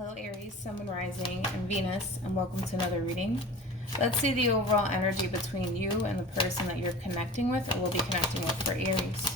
Hello Aries, Sun, Moon, Rising, and Venus, and welcome to another reading. Let's see the overall energy between you and the person that you're connecting with or will be connecting with for Aries.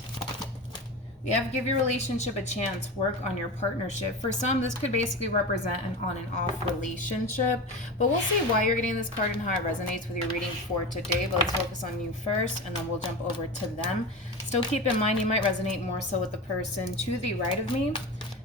We have give your relationship a chance, work on your partnership. For some, this could basically represent an on and off relationship, but we'll see why you're getting this card and how it resonates with your reading for today. But let's focus on you first, and then we'll jump over to them. Still keep in mind you might resonate more so with the person to the right of me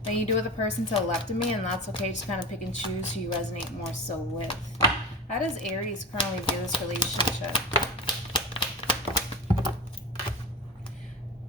than you do with the person to the left of me, and that's okay. Just kind of pick and choose who you resonate more so with. How does Aries currently view this relationship?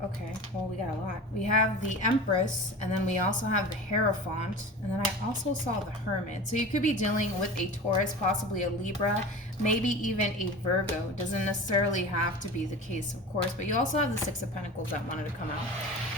Okay, well, we got a lot. We have the Empress, and then we also have the Hierophant, and then I also saw the Hermit. So you could be dealing with a Taurus, possibly a Libra, maybe even a Virgo. Doesn't necessarily have to be the case, of course, but you also have the Six of Pentacles that wanted to come out.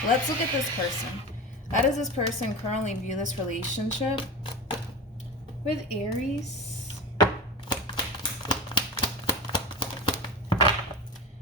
Let's look at this person. How does this person currently view this relationship with Aries?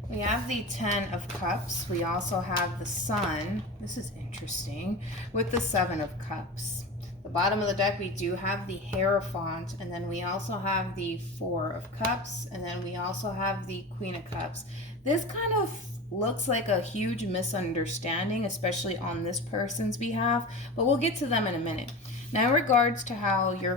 We have the Ten of Cups. We also have the Sun. This is interesting. With the Seven of Cups. The bottom of the deck, we do have the Hierophant, and then we also have the Four of Cups, and then we also have the Queen of Cups. This kind of looks like a huge misunderstanding, especially on this person's behalf, but we'll get to them in a minute. Now, in regards to how you're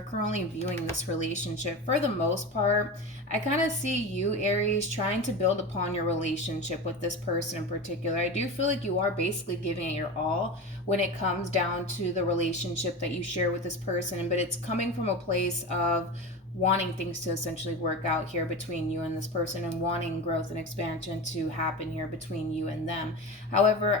currently viewing this relationship, for the most part, I kind of see you, Aries, trying to build upon your relationship with this person in particular. I do feel like you are basically giving it your all when it comes down to the relationship that you share with this person, but it's coming from a place of wanting things to essentially work out here between you and this person and wanting growth and expansion to happen here between you and them. However,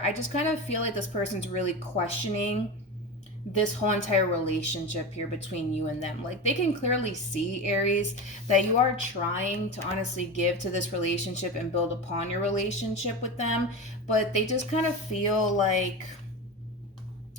I just kind of feel like this person's really questioning this whole entire relationship here between you and them. Like, they can clearly see, Aries, that you are trying to honestly give to this relationship and build upon your relationship with them, but they just kind of feel like,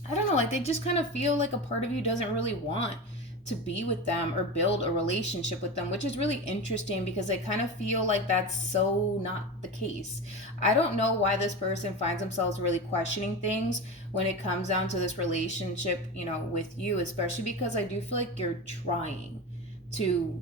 I don't know, like they just kind of feel like a part of you doesn't really want to be with them or build a relationship with them, which is really interesting because I kind of feel like that's so not the case. I don't know why this person finds themselves really questioning things when it comes down to this relationship, you know, with you, especially because I do feel like you're trying to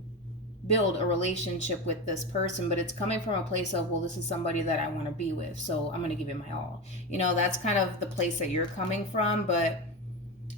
build a relationship with this person, but it's coming from a place of, well, this is somebody that I want to be with, so I'm going to give it my all. You know, that's kind of the place that you're coming from, but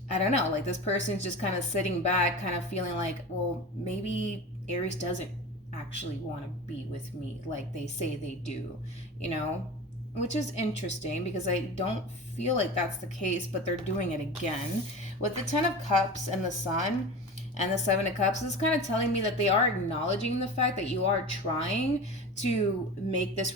I don't know, like this person's just kind of sitting back, kind of feeling like, well, maybe Aries doesn't actually want to be with me like they say they do, you know, which is interesting because I don't feel like that's the case, but they're doing it again. With the Ten of Cups and the Sun and the Seven of Cups, this is kind of telling me that they are acknowledging the fact that you are trying to make this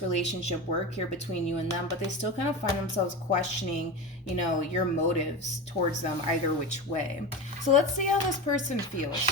relationship work here between you and them, but they still kind of find themselves questioning, you know, your motives towards them either which way. So let's see how this person feels.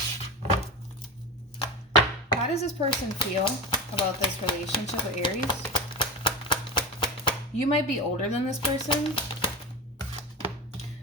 How does this person feel about this relationship with Aries? You might be older than this person.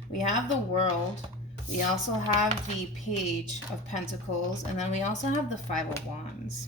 We have the World. We also have the Page of Pentacles, and then we also have the Five of Wands.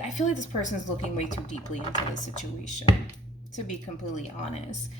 I feel like this person is looking way too deeply into the situation, to be completely honest.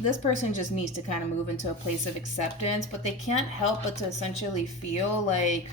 This person just needs to kind of move into a place of acceptance, but they can't help but to essentially feel like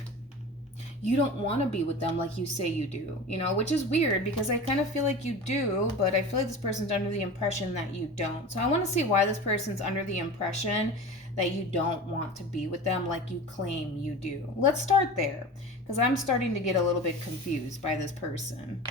you don't want to be with them like you say you do, you know, which is weird because I kind of feel like you do, but I feel like this person's under the impression that you don't. So I want to see why this person's under the impression that you don't want to be with them like you claim you do. Let's start there because I'm starting to get a little bit confused by this person.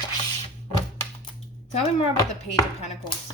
Tell me more about the Page of Pentacles.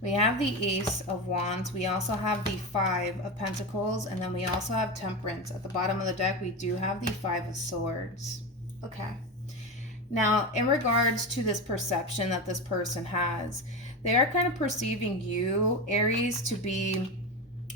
We have the Ace of Wands. We also have the Five of Pentacles. And then we also have Temperance. At the bottom of the deck, we do have the Five of Swords. Okay. Now, in regards to this perception that this person has, they are kind of perceiving you, Aries, to be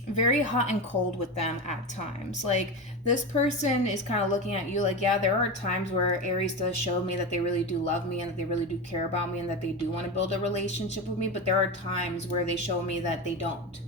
very hot and cold with them at times. Like, this person is kind of looking at you like, yeah, there are times where Aries does show me that they really do love me and that they really do care about me and that they do want to build a relationship with me, but there are times where they show me that they don't.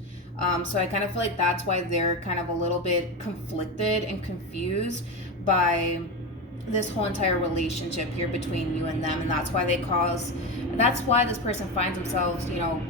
So I kind of feel like that's why they're kind of a little bit conflicted and confused by this whole entire relationship here between you and them, and that's why this person finds themselves,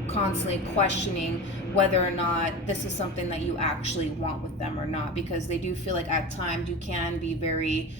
constantly questioning whether or not this is something that you actually want with them or not, because they do feel like at times you can be very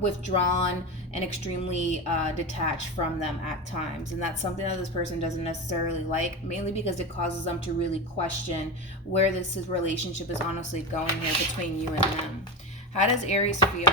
withdrawn and extremely detached from them at times, and that's something that this person doesn't necessarily like, mainly because it causes them to really question where this relationship is honestly going here between you and them. How does Aries feel?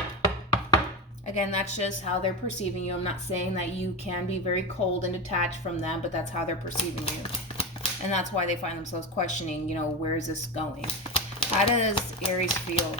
Again, that's just how they're perceiving you. I'm not saying that you can be very cold and detached from them, but that's how they're perceiving you. And that's why they find themselves questioning, where is this going? How does Aries feel?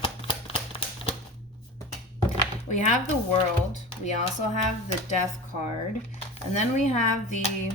We have the World. We also have the Death card. And then we have the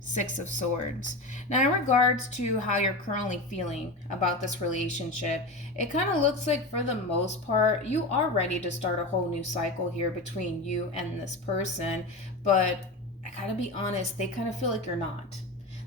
Six of Swords. Now, in regards to how you're currently feeling about this relationship, it kind of looks like for the most part, you are ready to start a whole new cycle here between you and this person. But I gotta be honest, they kind of feel like you're not.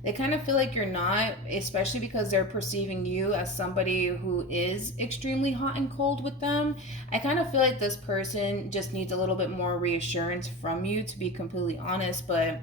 They kind of feel like you're not, especially because they're perceiving you as somebody who is extremely hot and cold with them. I kind of feel like this person just needs a little bit more reassurance from you, to be completely honest. But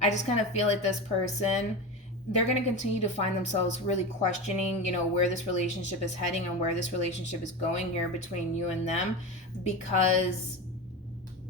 I just kind of feel like this person, they're going to continue to find themselves really questioning, where this relationship is heading and where this relationship is going here between you and them, because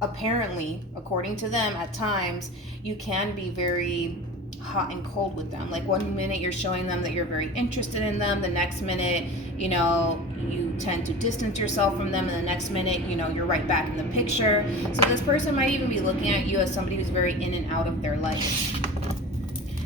apparently, according to them, at times, you can be very hot and cold with them. Like, one minute you're showing them that you're very interested in them, the next minute, you tend to distance yourself from them, and the next minute, you're right back in the picture. So this person might even be looking at you as somebody who's very in and out of their life.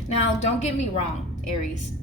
Now, don't get me wrong, Aries.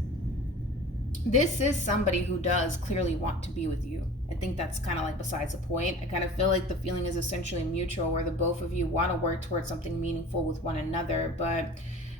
This is somebody who does clearly want to be with you. I think that's kind of like besides the point. I kind of feel like the feeling is essentially mutual, where the both of you want to work towards something meaningful with one another. But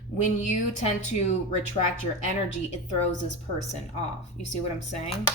when you tend to retract your energy, it throws this person off. You see what I'm saying?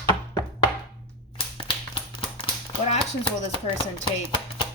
What actions will this person take?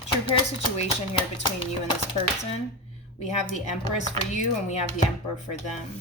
True pair situation here between you and this person. We have the Empress for you, and we have the Emperor for them.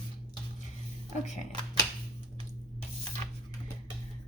Okay.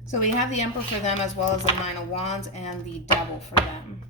So we have the Emperor for them, as well as the Nine of Wands and the Devil for them.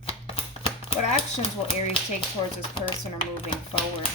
What actions will Aries take towards this person or moving forward?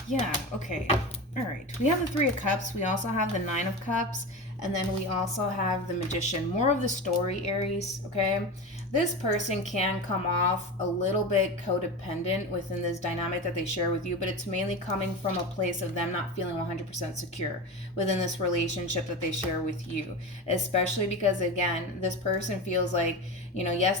Yeah, okay. All right. We have the Three of Cups. We also have the Nine of Cups. And then we also have the Magician. More of the story, Aries, okay? This person can come off a little bit codependent within this dynamic that they share with you, but it's mainly coming from a place of them not feeling 100% secure within this relationship that they share with you. Especially because, again, this person feels like, yes,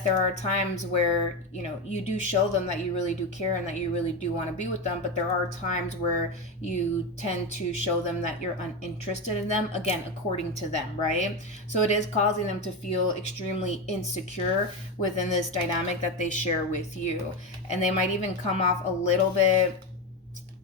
there are times where, you do show them that you really do care and that you really do want to be with them, but there are times where you tend to show them that you're uninterested in them, again, according to them, right? So it is causing them to feel extremely insecure within this dynamic that they share with you. And they might even come off a little bit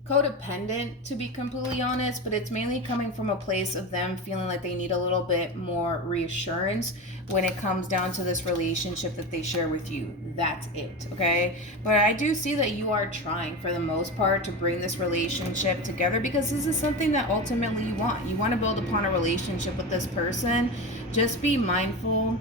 codependent, to be completely honest, but it's mainly coming from a place of them feeling like they need a little bit more reassurance when it comes down to this relationship that they share with you. That's it, okay? But I do see that you are trying, for the most part, to bring this relationship together, because this is something that ultimately you want. You want to build upon a relationship with this person. Just be mindful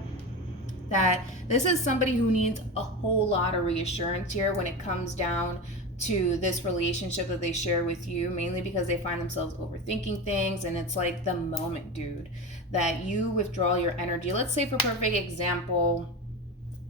that this is somebody who needs a whole lot of reassurance here when it comes down to this relationship that they share with you, mainly because they find themselves overthinking things. And it's like the moment, dude, that you withdraw your energy. Let's say, for perfect example,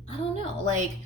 I don't know, like,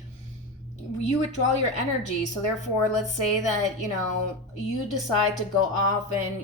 you withdraw your energy. So therefore, let's say that, you decide to go off and,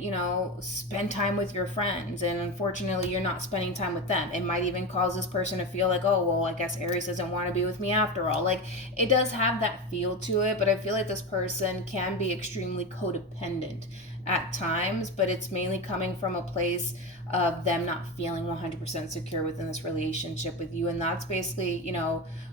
spend time with your friends, and unfortunately you're not spending time with them. It might even cause this person to feel like, oh, well, I guess Aries doesn't want to be with me after all. Like, it does have that feel to it, but I feel like this person can be extremely codependent at times, but it's mainly coming from a place of them not feeling 100% secure within this relationship with you. And that's basically,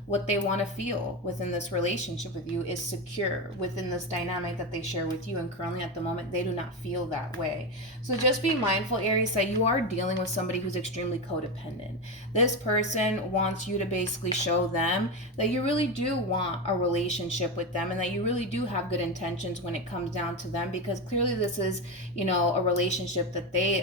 what they want to feel within this relationship with you is secure within this dynamic that they share with you. And currently at the moment, they do not feel that way. So just be mindful, Aries, that you are dealing with somebody who's extremely codependent. This person wants you to basically show them that you really do want a relationship with them, and that you really do have good intentions when it comes down to them, because clearly this is, a relationship that they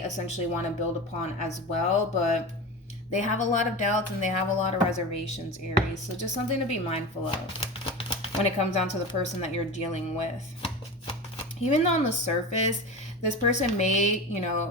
essentially want to build upon as well. But They have a lot of doubts and they have a lot of reservations, Aries. So just something to be mindful of when it comes down to the person that you're dealing with. Even though on the surface, this person may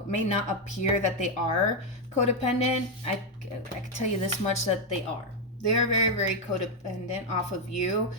not appear that they are codependent, I can tell you this much, that they are. They're very, very codependent off of you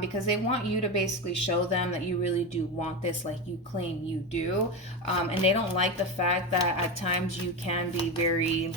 because they want you to basically show them that you really do want this like you claim you do. And they don't like the fact that at times you can be very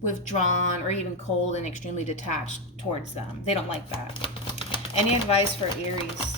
withdrawn or even cold and extremely detached towards them. They don't like that. Any advice for Aries?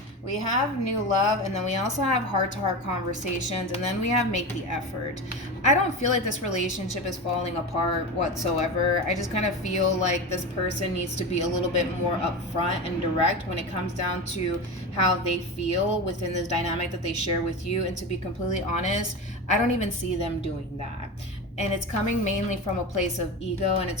We have new love, and then we also have heart-to-heart conversations, and then we have make the effort. I don't feel like this relationship is falling apart whatsoever. I just kind of feel like this person needs to be a little bit more upfront and direct when it comes down to how they feel within this dynamic that they share with you. And to be completely honest, I don't even see them doing that. And it's coming mainly from a place of ego, and it's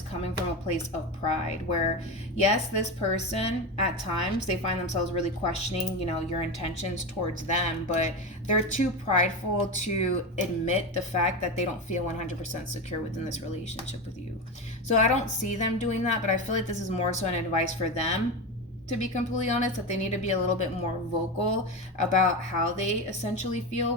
coming from a place of pride where, yes, this person at times they find themselves really questioning, your intentions towards them, but they're too prideful to admit the fact that they don't feel 100% secure within this relationship with you. So I don't see them doing that, but I feel like this is more so an advice for them, to be completely honest, that they need to be a little bit more vocal about how they essentially feel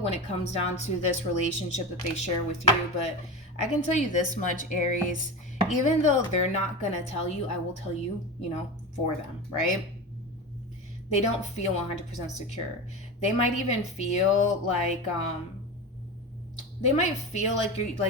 when it comes down to this relationship that they share with you. But I can tell you this much, Aries, even though they're not going to tell you, I will tell you, for them, right? They don't feel 100% secure. They might even feel like,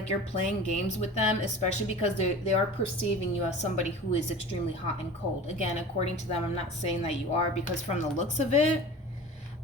you're playing games with them, especially because they are perceiving you as somebody who is extremely hot and cold. Again, according to them, I'm not saying that you are, because from the looks of it,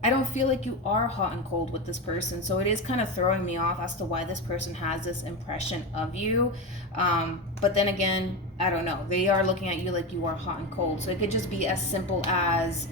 I don't feel like you are hot and cold with this person. So it is kind of throwing me off as to why this person has this impression of you. But then again, I don't know. They are looking at you like you are hot and cold. So it could just be as simple as,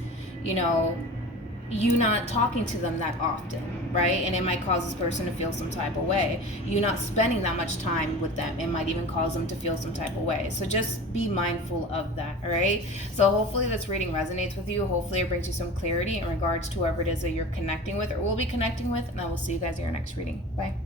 you not talking to them that often, right? And it might cause this person to feel some type of way. You not spending that much time with them, it might even cause them to feel some type of way. So just be mindful of that, all right? So hopefully this reading resonates with you. Hopefully it brings you some clarity in regards to whoever it is that you're connecting with or will be connecting with. And I will see you guys in your next reading. Bye.